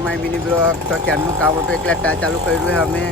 To my mini blog. તો ક્યારનું કામ હતું એટલે ચાલુ કર્યું છે અમે.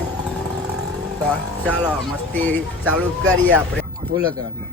તો ચાલો મસ્તી ચાલુ કરીએ આપણે. બોલો કરવાનું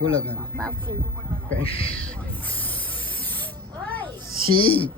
બોલો કરવાનું સી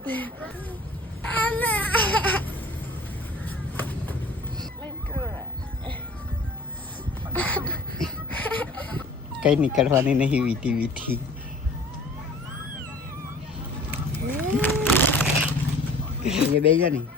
કઈ નીકળવાની નહીં વીટી વીટી. એ બે જા નહીં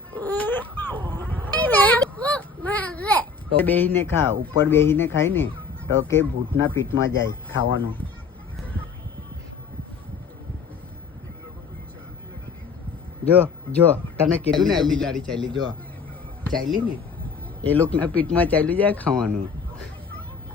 તો બેહીને ખા. ઉપર બેહીને ખાય ને તો કે ભૂતના પેટમાં જાય ખાવાનું. જો જો તને કીધું ને બિલાડી ચાલી જો ચાલી ને એ લોકોના પેટમાં ચાલી જાય ખાવાનું.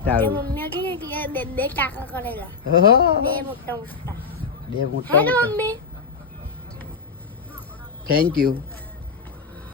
સારું બે ટાકા કરેલા બે મોટા થેન્ક યુ.